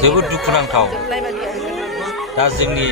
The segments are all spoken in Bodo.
जोबोद दुखुनांथाव दा जोंनि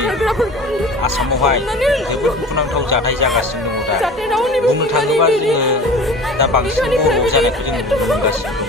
आसामावहाय जोबोद दुखुनांथाव जाथाय जागासिनो दङ दा बुंनो थाङोबा जोङो दा बांसिन बर' जानायखौ जों नुनो मोनगासिनो दङ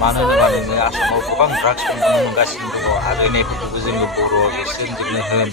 मानो होनोबा नोङो आसामाव गोबां ड्राग्स नुनो मोनगासिनो दङ आरो होनायफोरखौबो जोङो बर' एक्सिडेन्टजोंनो होन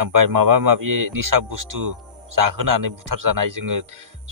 ओमफ्राय माबा माबि निसा बुस्थु जाहोनानै बुथारजानाय जोङो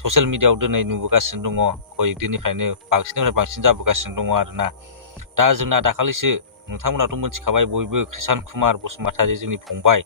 ससियेल मिडियाआव दिनै नुबोगासिनो दङ कय दिननिफ्रायनो बांसिननिफ्राय बांसिन जाबोगासिनो दङ आरोना दा जोंना दाखालिसो नोंथांमोनाथ' मिथिखाबाय बयबो कृषान कुमार बसुमतारी जोंनि फंबाय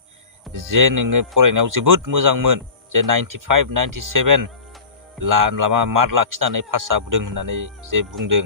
जे नोङो फरायनायाव जोबोद मोजांमोन जे 95, 97 मार्क लाखिनानै पास जाबोदों होननानै जे बुंदों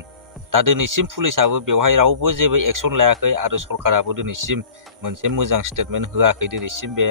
दा दिनैसिम पुलिसाबो बेवहाय रावबो जेबो एक्सन लायाखै आरो सरकाराबो दिनैसिम मोनसे मोजां स्टेटमेन्ट होआखै दिनैसिम बे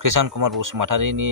कृषान कुमार बसुमतारीनि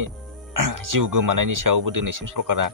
जिउ गोमानायनि सायावबो दिनैसिम सरकारा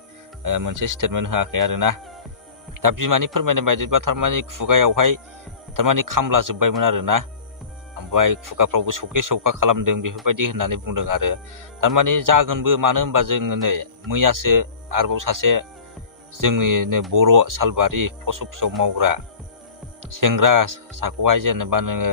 मोनसे स्टेटमेन्ट होआखै आरोना दा बिमानि फोरमायनाय बायदिब्ला थारमाने खुगायावहाय थारमाने खामला जोब्बायमोन आरोना ओमफ्राय खुगाफ्रावबो सौखे सौखा खालामदों बेफोरबायदि होननानै बुंदों आरो थारमाने जागोनबो मानो होनबा जोङो नै मैयासो आरोबाव सासे जोंनिनो बर' सालबारि पस्ट अफिसाव मावग्रा सेंग्रा साखौहाय जेनेबा नोङो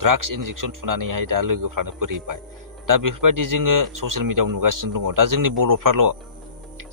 ड्राग्स इन्जेक्सन थुनानैहाय दा लोगोफ्रानो फोथैबाय दा बेफोरबायदि जोङो ससियेल मिडियाआव नुगासिनो दङ दा जोंनि बर'फ्राल'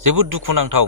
जोबोद दुखुनांथाव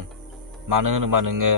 मानो होनोबा नोङो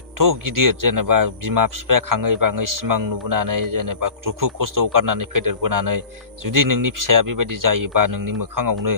एथ' गिदिर जेनेबा बिमा बिफाया खाङै बाङै सिमां नुबोनानै जेनेबा दुखु खस्थ' गारनानै फेदेरबोनानै जुदि नोंनि फिसाया बेबायदि जायोबा नोंनि मोखाङावनो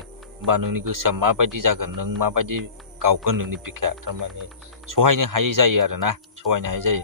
बा नोंनि गोसोआ माबायदि जागोन नों माबायदि गावगोन नोंनि बिखाया थारमाने सहायनो हायै जायो आरोना सहायनो हायै जायो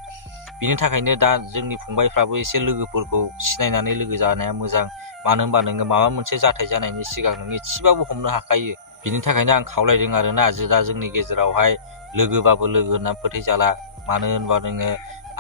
बिनि थाखायनो दा जोंनि फंबायफ्राबो एसे लोगोफोरखौ सिनायनानै लोगो जानाया मोजां मानो होनबा नोङो माबा मोनसे जाथाय जानायनि सिगां नोङो एसेबाबो हमनो हाखायो बिनि थाखायनो आं खावलायदों आरोना दा जोंनि गेजेरावहाय लोगोबाबो लोगो होनना फोथैजाला मानो होनबा नोङो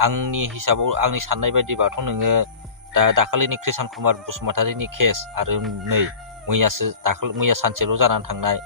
आंनि हिसाबाव आंनि साननाय बायदिबाथ' नोङो दाखालिनि कृषान कुमार बसुमतारीनि केस आरो नै मैया सानसेल' जानानै थांनाय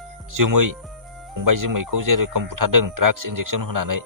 फंबाय जोमैखौ जेरोखोम बुथारदों ड्राग्स इन्जेक्सन होनानै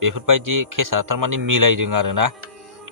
बेफोरबायदि केसा थारमाने मिलायदों आरोना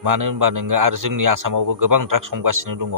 मानो होनबा नोङो आरो जोंनि आसामावबो गोबां ड्राग्स हमगासिनो दङ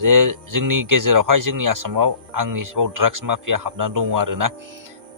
जे जोंनि गेजेरावहाय जोंनि आसामाव आंनि हिसाबाव ड्राग्स माफिया हाबनानै दङ आरोना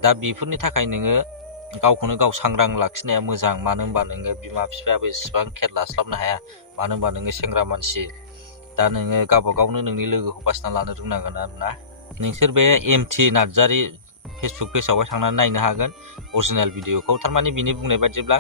दा बेफोरनि थाखाय नोङो गावखौनो गाव सांग्रां लाखिनाया मोजां मानो होनबा नोङो बिमा बिफायाबो इसिबां केयार लास्लाबनो हाया मानो होनबा नोङो सेंग्रा मानसि दा नोङो गावबा गावनो नोंनि लोगोखौ बासिना लानो रोंनांगोन आरोना नोंसोर बे MT नार्जारी फेसबुक पेजावहाय थांनानै नायनो हागोन अरिजिनेल भिडिअखौ थारमाने बिनि बुंनाय बायदिब्ला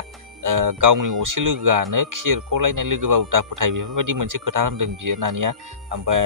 गावनि असे लोगोआनो खिरख'लायनाय लोगोबाबो दा फोथाय बेफोरबायदि मोनसे खोथा होनदों बियो नानिया ओमफ्राय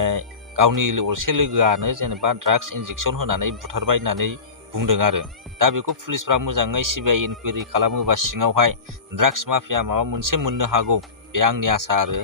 गावनि असे लोगोआनो जेनेबा ड्राग्स इन्जेक्सन होनानै बुथारबाय होननानै बुंदों आरो दा बेखौ पुलिसफ्रा मोजाङै CBI इनकुवारि खालामोबा सिङावहाय ड्राग्स माफिया माबा मोनसे मोननो हागौ बे आंनि आसा आरो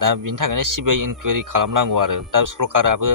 दा बिनि थाखायनो CBI इनकुवारि खालामनांगौ आरो दा सरकाराबो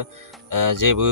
जेबो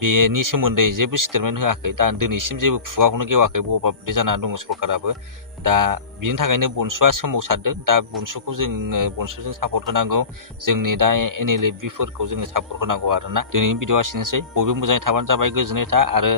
बेनि सोमोन्दै जेबो स्टेटमेन्ट होआखै दा दिनैसिम जेबो खुगाखौनो गेवाखै बबेबा बिदि जानानै दङ सरकाराबो दा बिनि थाखायनो बनसुआ सोमावसारदों दा बनसुजों सापर्ट होनांगौ जोंनि दा NLFB-फोरखौ जोङो सापर्ट होनांगौ आरोना दिनैनि भिडिअआ एसेनोसै बयबो मोजाङै थाबानो जाबाय गोजोननाय था आरो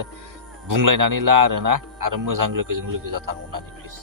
बुंलायनानै ला आरोना आरो मोजां लोगोजों लोगो जाथारनांगौ होननानै प्लिज